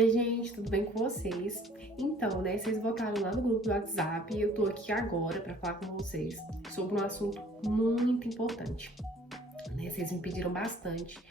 Oi, gente, tudo bem com vocês? Então, né, vocês votaram lá no grupo do WhatsApp e eu tô aqui agora pra falar com vocês sobre um assunto muito importante, né? Vocês me pediram bastante,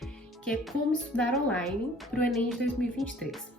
que é como estudar online pro Enem de 2023.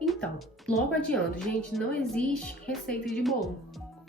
Então, logo adiando, gente, não existe receita de bolo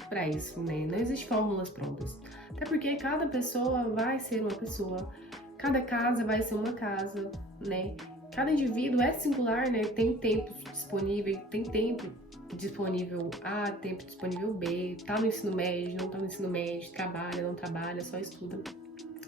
pra isso, né? Não existe fórmulas prontas. Até porque cada pessoa vai ser uma pessoa, cada casa vai ser uma casa, né? Cada indivíduo é singular, né? Tem tempo disponível, tem tempo disponível A, tempo disponível B, tá no ensino médio, não tá no ensino médio, trabalha, não trabalha, só estuda.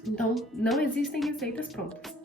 Então, não existem receitas prontas.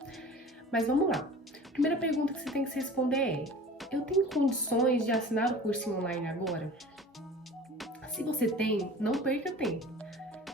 Mas vamos lá. A primeira pergunta que você tem que se responder é: eu tenho condições de assinar o cursinho online agora? Se você tem, não perca tempo,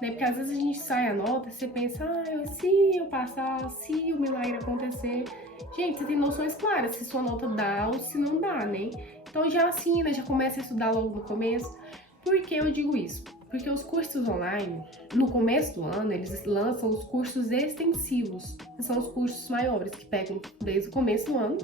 né? Porque às vezes a gente sai a nota e você pensa, se eu passar, se o milagre acontecer. Gente, você tem noções claras se sua nota dá ou se não dá, né? Então já assina, já começa a estudar logo no começo. Por que eu digo isso? Porque os cursos online, no começo do ano, eles lançam os cursos extensivos, que são os cursos maiores, que pegam desde o começo do ano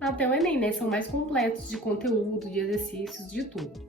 até o Enem, né? São mais completos de conteúdo, de exercícios, de tudo.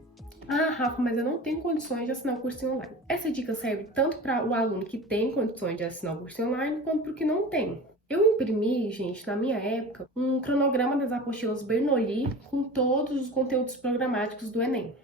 Ah, Rafa, mas eu não tenho condições de assinar o cursinho online. Essa dica serve tanto para o aluno que tem condições de assinar o cursinho online, quanto para o que não tem. Eu imprimi, gente, na minha época, um cronograma das apostilas Bernoulli com todos os conteúdos programáticos do Enem.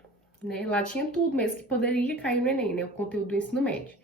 Né? Lá tinha tudo mesmo que poderia cair no Enem, né? O conteúdo do ensino médio.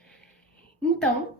Então,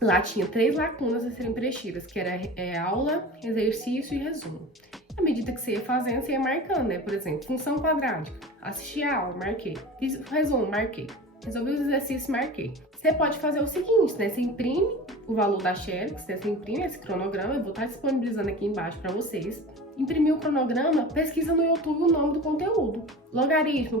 lá tinha 3 lacunas a serem preenchidas, que era aula, exercício e resumo. À medida que você ia fazendo, você ia marcando, né? Por exemplo, função quadrática. Assisti a aula, marquei. Fiz o resumo, marquei. Resolvi os exercícios, marquei. Você pode fazer o seguinte, né? Você imprime o valor da Xerox, né? Você imprime esse cronograma, eu vou estar disponibilizando aqui embaixo para vocês. Imprimiu o cronograma, pesquisa no YouTube o nome do conteúdo. Logaritmo,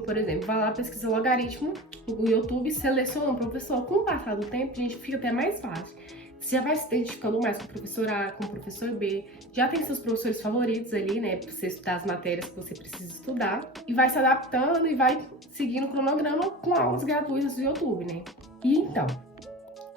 por exemplo, vai lá, pesquisa logaritmo, o YouTube seleciona um professor. Com o passar do tempo, a gente fica até mais fácil. Você já vai se identificando mais com o professor A, com o professor B, já tem seus professores favoritos ali, né, pra você estudar as matérias que você precisa estudar, e vai se adaptando e vai seguindo o cronograma com aulas gratuitas do YouTube, né.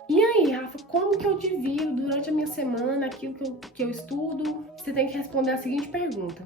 E aí, Rafa, como que eu divido durante a minha semana aquilo que eu estudo? Você tem que responder a seguinte pergunta: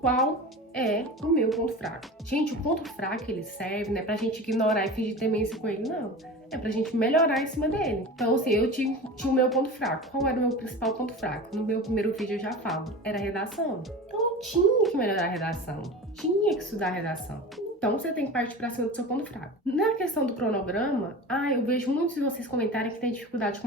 qual é o meu ponto fraco? Gente, o ponto fraco, ele serve, né, pra gente ignorar e fingir demência com ele, não. É pra gente melhorar em cima dele. Então, assim, eu tinha o meu ponto fraco. Qual era o meu principal ponto fraco? No meu primeiro vídeo eu já falo. Era a redação. Então, eu tinha que melhorar a redação. Tinha que estudar a redação. Então, você tem que partir pra cima do seu ponto fraco. Na questão do cronograma, eu vejo muitos de vocês comentarem que tem dificuldade com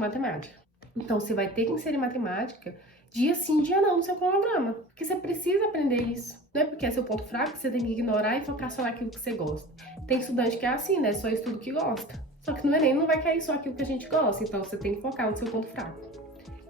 matemática. Então, você vai ter que inserir matemática dia sim, dia não no seu cronograma. Porque você precisa aprender isso. Não é porque é seu ponto fraco que você tem que ignorar e focar só naquilo que você gosta. Tem estudante que é assim, né? Só estuda o que gosta. Só que no Enem não vai cair só aquilo que a gente gosta, então você tem que focar no seu ponto fraco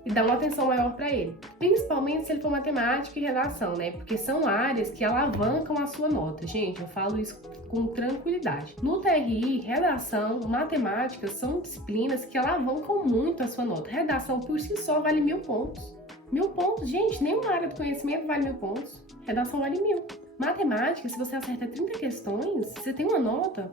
e dar uma atenção maior para ele. Principalmente se ele for matemática e redação, né? Porque são áreas que alavancam a sua nota. Gente, eu falo isso com tranquilidade. No TRI, redação, matemática são disciplinas que alavancam muito a sua nota. Redação por si só vale 1000 pontos. 1000 pontos, gente, nenhuma área do conhecimento vale 1000 pontos. Redação vale 1000. Matemática, se você acerta 30 questões, você tem uma nota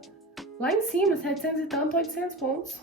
lá em cima, 700 e tanto, 800 pontos.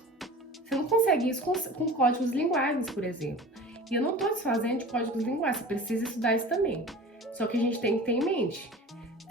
Você não consegue isso com códigos linguagens, por exemplo. E eu não estou desfazendo de códigos linguagens, você precisa estudar isso também. Só que a gente tem que ter em mente,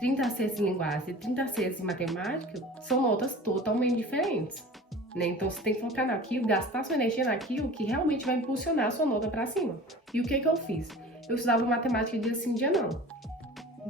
30 A6 em linguagem e 30 A6 em matemática são notas totalmente diferentes. Né? Então você tem que focar naquilo, gastar sua energia naquilo que realmente vai impulsionar a sua nota para cima. E o que eu fiz? Eu estudava matemática dia sim, dia não.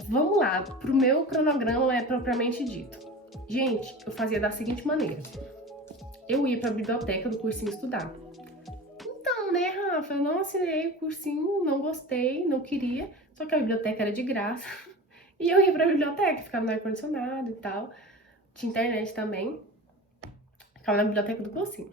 Vamos lá, pro meu cronograma é propriamente dito. Gente, eu fazia da seguinte maneira. Eu ia pra biblioteca do cursinho estudar. Então, né, Rafa, eu não assinei o cursinho, não gostei, não queria. Só que a biblioteca era de graça. E eu ia pra biblioteca, ficava no ar-condicionado e tal. Tinha internet também. Ficava na biblioteca do cursinho.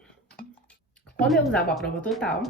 Quando eu usava a prova total,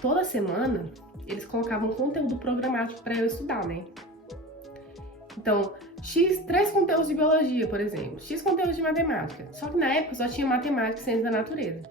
toda semana, eles colocavam conteúdo programático pra eu estudar, né? Então, 3 conteúdos de biologia, por exemplo, X conteúdos de matemática. Só que na época só tinha matemática e ciência da natureza.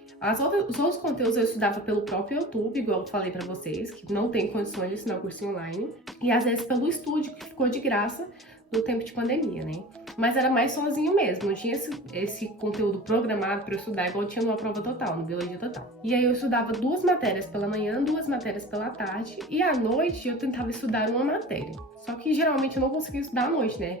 Os outros conteúdos eu estudava pelo próprio YouTube, igual eu falei pra vocês, que não tem condições de ensinar o cursinho online. E às vezes pelo estúdio, que ficou de graça no tempo de pandemia, né? Mas era mais sozinho mesmo, não tinha esse conteúdo programado para eu estudar igual tinha numa prova total, no Biologia Total. E aí eu estudava 2 matérias pela manhã, 2 matérias pela tarde, e à noite eu tentava estudar uma matéria. Só que geralmente eu não conseguia estudar à noite, né?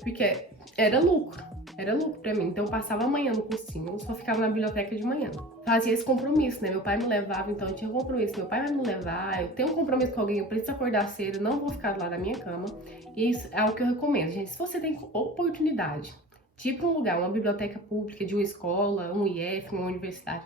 Porque era lucro pra mim. Então eu passava a manhã no cursinho, eu só ficava na biblioteca de manhã. Fazia esse compromisso, né? Meu pai me levava, então eu tinha compromisso. Meu pai vai me levar, eu tenho um compromisso com alguém, eu preciso acordar cedo, não vou ficar do lado da minha cama. E isso é o que eu recomendo, gente. Se você tem oportunidade de ir pra um lugar, uma biblioteca pública, de uma escola, um IF, uma universidade,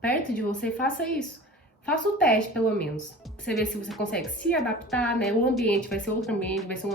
perto de você, faça isso. Faça o teste, pelo menos. Pra você ver se você consegue se adaptar, né? O ambiente vai ser outro ambiente, vai ter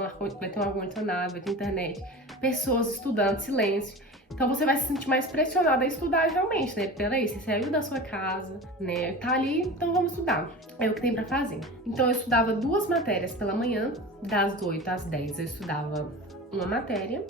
um ar-condicionado, vai ter internet, pessoas estudando, silêncio. Então você vai se sentir mais pressionado a estudar realmente, né? Peraí, você saiu da sua casa, né? Tá ali, então vamos estudar. É o que tem pra fazer. Então eu estudava 2 matérias pela manhã, das 8 às 10 eu estudava uma matéria,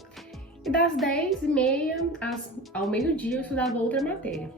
e das 10h30 ao meio-dia eu estudava outra matéria.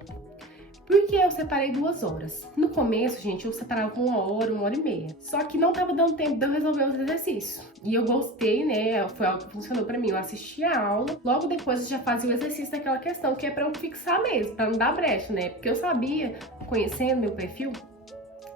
Por que eu separei 2 horas? No começo, gente, eu separava 1 hora, 1h30. Só que não tava dando tempo de eu resolver os exercícios. E eu gostei, né? Foi algo que funcionou pra mim. Eu assistia a aula, logo depois eu já fazia o exercício daquela questão, que é pra eu fixar mesmo, pra não dar brecha, né? Porque eu sabia, conhecendo meu perfil,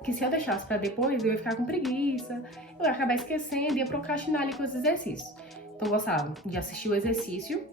que se eu deixasse pra depois, eu ia ficar com preguiça, eu ia acabar esquecendo e ia procrastinar ali com os exercícios. Então eu gostava de assistir o exercício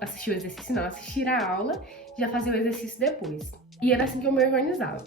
assistir a aula e já fazer o exercício depois. E era assim que eu me organizava.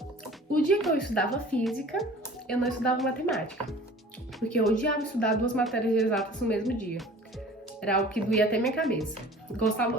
O dia que eu estudava física, eu não estudava matemática, porque eu odiava estudar 2 matérias exatas no mesmo dia. Era algo que doía até minha cabeça.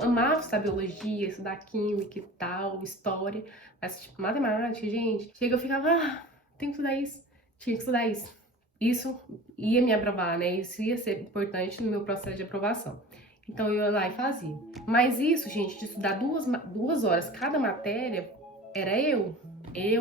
Amava estudar biologia, estudar química e tal, história, mas tipo, matemática, gente, eu ficava, tenho que estudar isso, tinha que estudar isso. Isso ia me aprovar, né? Isso ia ser importante no meu processo de aprovação. Então eu ia lá e fazia. Mas isso, gente, de estudar 2 horas cada matéria, era eu,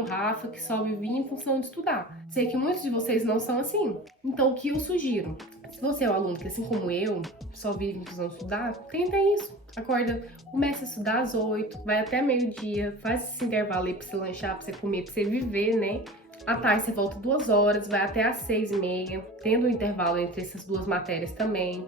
Rafa, que só vivia em função de estudar. Sei que muitos de vocês não são assim. Então o que eu sugiro? Se você é um aluno que, assim como eu, só vive em função de estudar, tenta isso. Acorda, começa a estudar às 8, vai até meio-dia, faz esse intervalo aí pra você lanchar, pra você comer, pra você viver, né? À tarde você volta 2 horas, vai até às 6h30, tendo um intervalo entre essas 2 matérias também.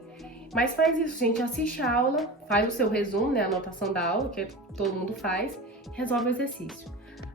Mas faz isso, gente, assiste a aula, faz o seu resumo, né, a anotação da aula, que todo mundo faz, resolve o exercício.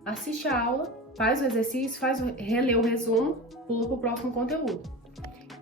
Assiste a aula, faz o exercício, relê o resumo, pula pro próximo conteúdo.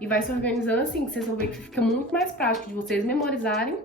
E vai se organizando assim, que vocês vão ver que fica muito mais prático de vocês memorizarem,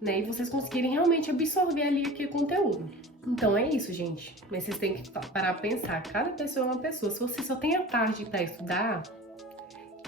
né, e vocês conseguirem realmente absorver ali aquele conteúdo. Então é isso, gente. Mas vocês têm que parar pra pensar, cada pessoa é uma pessoa. Se você só tem a tarde para estudar,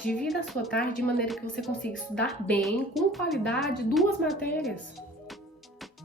divida a sua tarde de maneira que você consiga estudar bem, com qualidade, 2 matérias.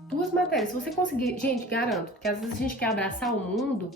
2 matérias. Se você conseguir, gente, garanto, porque às vezes a gente quer abraçar o mundo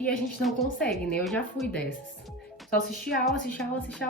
e a gente não consegue, né? Eu já fui dessas. Só assistia aula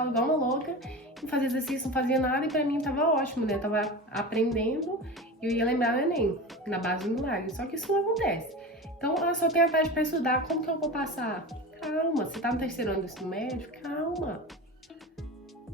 igual uma louca, não fazia exercício, não fazia nada, e pra mim tava ótimo, né? Eu tava aprendendo e eu ia lembrar do Enem, na base do milagre. Só que isso não acontece. Então, eu só tenho a tarde pra estudar, como que eu vou passar? Calma, você tá no 3º ano do ensino médio? Calma.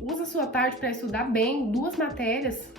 Usa a sua tarde para estudar bem 2 matérias.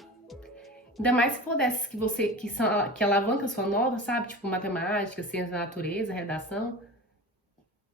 Ainda mais se for dessas que alavanca a sua nota, sabe? Tipo matemática, ciência da natureza, redação.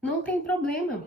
Não tem problema.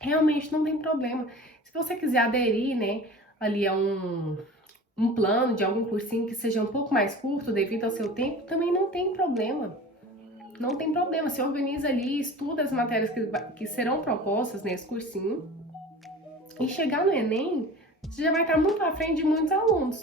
Realmente não tem problema. Se você quiser aderir, né, ali a um plano de algum cursinho que seja um pouco mais curto devido ao seu tempo, também não tem problema. Não tem problema. Se organiza ali, estuda as matérias que serão propostas nesse cursinho. E chegar no Enem, você já vai estar muito à frente de muitos alunos.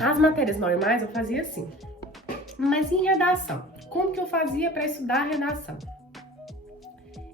As matérias normais eu fazia assim. Mas em redação, como que eu fazia para estudar redação?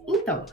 Então,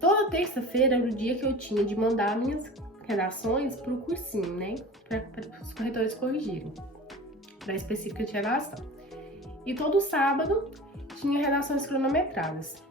toda terça-feira era o dia que eu tinha de mandar minhas redações para o cursinho, né? Para os corretores corrigirem, para a específica de redação. E todo sábado tinha redações cronometradas.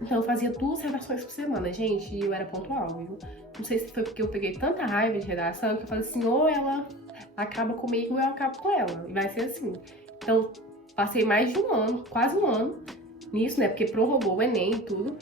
Então eu fazia 2 redações por semana, gente, e eu era pontual, viu? Não sei se foi porque eu peguei tanta raiva de redação que eu falei assim, ou ela acaba comigo ou eu acabo com ela. E vai ser assim. Então, passei mais de 1 ano, quase 1 ano, nisso, né? Porque prorrogou o Enem e tudo.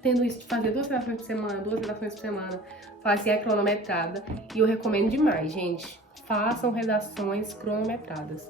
Tendo isso de fazer 2 redações por semana, 2 redações por semana, fazia a cronometrada. E eu recomendo demais, gente. Façam redações cronometradas.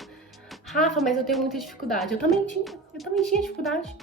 Rafa, mas eu tenho muita dificuldade. Eu também tinha dificuldade.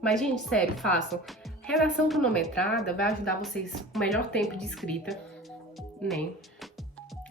Mas, gente, sério, façam. Redação cronometrada vai ajudar vocês com o melhor tempo de escrita, né?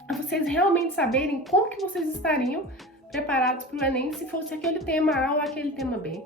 a vocês realmente saberem como que vocês estariam preparados para o Enem se fosse aquele tema A ou aquele tema B.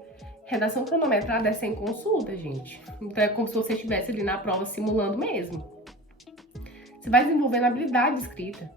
Redação cronometrada é sem consulta, gente. Então é como se você estivesse ali na prova simulando mesmo. Você vai desenvolvendo habilidade de escrita.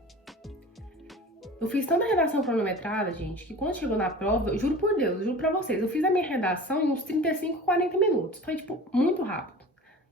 Eu fiz tanta redação cronometrada, gente, que quando chegou na prova, eu juro por Deus, eu juro pra vocês, eu fiz a minha redação em uns 35, 40 minutos. Foi, tipo, muito rápido.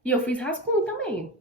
E eu fiz rascunho também.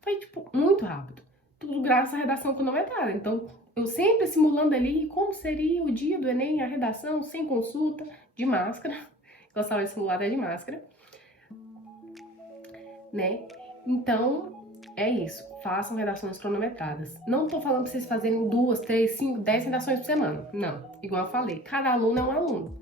Foi, tipo, muito rápido. Tudo graças à redação cronometrada. Então, eu sempre simulando ali como seria o dia do Enem, a redação, sem consulta, de máscara. Gostava de simular até de máscara. Né? Então, é isso. Façam redações cronometradas. Não tô falando pra vocês fazerem 2, 3, 5, 10 redações por semana. Não. Igual eu falei, cada aluno é um aluno.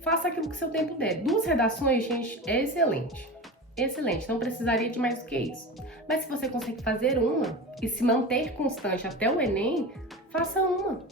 Faça aquilo que seu tempo der. 2 redações, gente, é excelente. Excelente. Não precisaria de mais do que isso. Mas se você consegue fazer uma e se manter constante até o Enem, faça uma.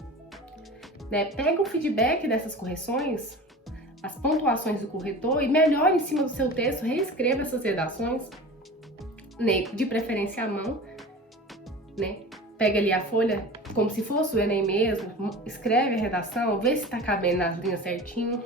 Né? Pega o feedback dessas correções, as pontuações do corretor e melhore em cima do seu texto, reescreva essas redações, né? De preferência à mão, né? Pega ali a folha como se fosse o Enem mesmo, escreve a redação, vê se tá cabendo nas linhas certinho.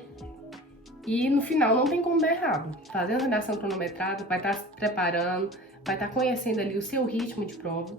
E no final não tem como dar errado. Fazendo a redação cronometrada, vai estar se preparando, vai estar conhecendo ali o seu ritmo de prova.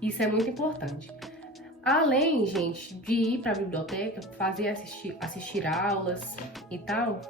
Isso é muito importante. Além, gente, de ir para a biblioteca, assistir aulas e tal,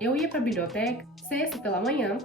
eu ia para a biblioteca sexta pela manhã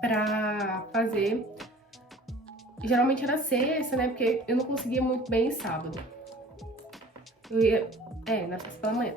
para fazer. Geralmente era sexta, né? Porque eu não conseguia muito bem sábado. Eu ia, na sexta pela manhã.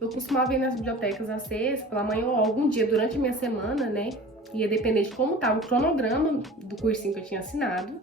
Eu costumava ir nas bibliotecas às sexta pela manhã ou algum dia durante a minha semana, né? Ia depender de como estava o cronograma do cursinho que eu tinha assinado.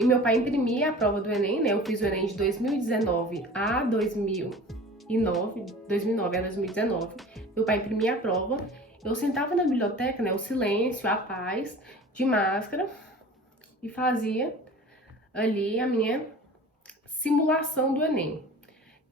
E meu pai imprimia a prova do Enem, né? Eu fiz o Enem de 2019 a 2009 a 2019. Meu pai imprimia a prova. Eu sentava na biblioteca, né? O silêncio, a paz, de máscara. E fazia ali a minha simulação do Enem.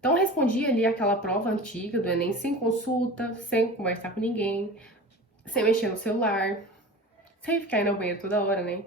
Então, eu respondia ali aquela prova antiga do Enem sem consulta, sem conversar com ninguém, sem mexer no celular, sem ficar indo ao banheiro toda hora, né?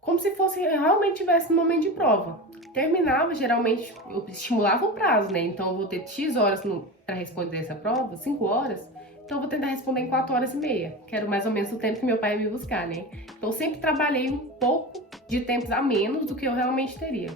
Como se fosse realmente tivesse no momento de prova. Terminava, geralmente, eu estimulava o prazo, né? Então, eu vou ter X horas para responder essa prova, 5 horas. Então, eu vou tentar responder em 4 horas e meia, que era mais ou menos o tempo que meu pai ia me buscar, né? Então, eu sempre trabalhei um pouco de tempos a menos do que eu realmente teria.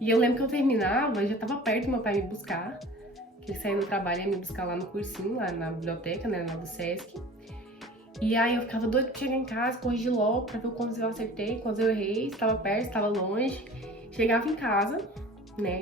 E eu lembro que eu terminava, já tava perto do meu pai me buscar, que ele saía do trabalho e ia me buscar lá no cursinho, lá na biblioteca, né, lá do Sesc. E aí eu ficava doida pra chegar em casa, corrigir logo pra ver quantos eu acertei, quantos eu errei, se tava perto, se tava longe. Chegava em casa, né,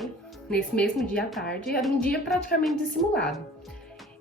nesse mesmo dia à tarde, era um dia praticamente dissimulado.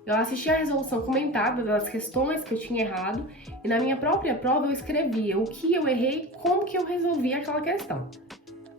Eu assistia a resolução comentada das questões que eu tinha errado e na minha própria prova eu escrevia o que eu errei, como que eu resolvi aquela questão.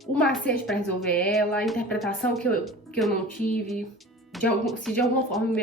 O macete para resolver ela, a interpretação que eu não tive, se de alguma forma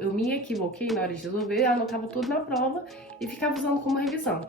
eu me equivoquei na hora de resolver, eu anotava tudo na prova e ficava usando como revisão.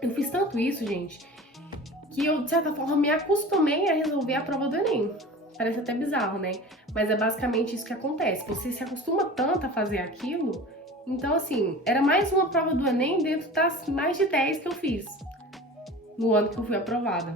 Eu fiz tanto isso, gente, que eu, de certa forma, me acostumei a resolver a prova do Enem. Parece até bizarro, né? Mas é basicamente isso que acontece. Você se acostuma tanto a fazer aquilo, então, assim, era mais uma prova do Enem dentro das mais de 10 que eu fiz no ano que eu fui aprovada.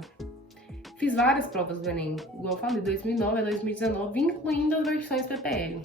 Fiz várias provas do Enem, igual eu falei, 2009 a 2019, incluindo as versões PPL.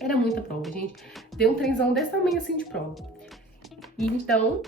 Era muita prova, gente. Deu um trenzão desse tamanho assim de prova. E então,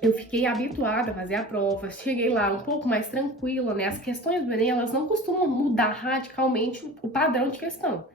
eu fiquei habituada a fazer a prova. Cheguei lá um pouco mais tranquila, né? As questões do Enem, elas não costumam mudar radicalmente o padrão de questão.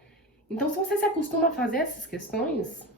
Então, se você se acostuma a fazer essas questões,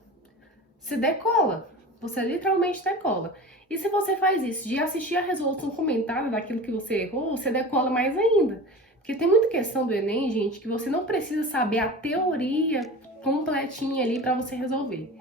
você decola. Você literalmente decola. E se você faz isso, de assistir a resolução comentada daquilo que você errou, você decola mais ainda. Porque tem muita questão do Enem, gente, que você não precisa saber a teoria completinha ali para você resolver.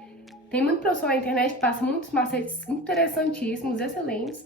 Tem muito professor na internet que passa muitos macetes interessantíssimos, excelentes,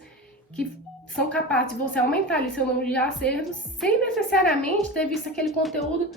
que são capazes de você aumentar ali seu número de acertos sem necessariamente ter visto aquele conteúdo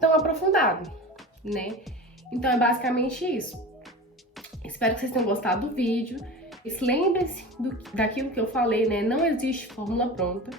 tão aprofundado, né? Então é basicamente isso. Espero que vocês tenham gostado do vídeo. Lembrem-se daquilo que eu falei, né? Não existe fórmula pronta.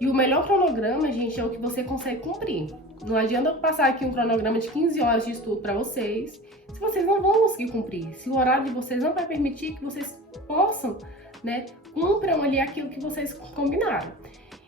E o melhor cronograma, gente, é o que você consegue cumprir. Não adianta eu passar aqui um cronograma de 15 horas de estudo para vocês, se vocês não vão conseguir cumprir. Se o horário de vocês não vai permitir que vocês possam né, cumpram ali aquilo que vocês combinaram.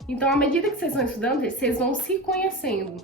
Então, à medida que vocês vão estudando, vocês vão se conhecendo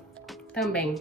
também.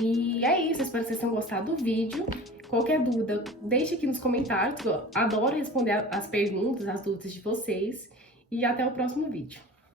E é isso, espero que vocês tenham gostado do vídeo. Qualquer dúvida, deixe aqui nos comentários, eu adoro responder as perguntas, as dúvidas de vocês. E até o próximo vídeo.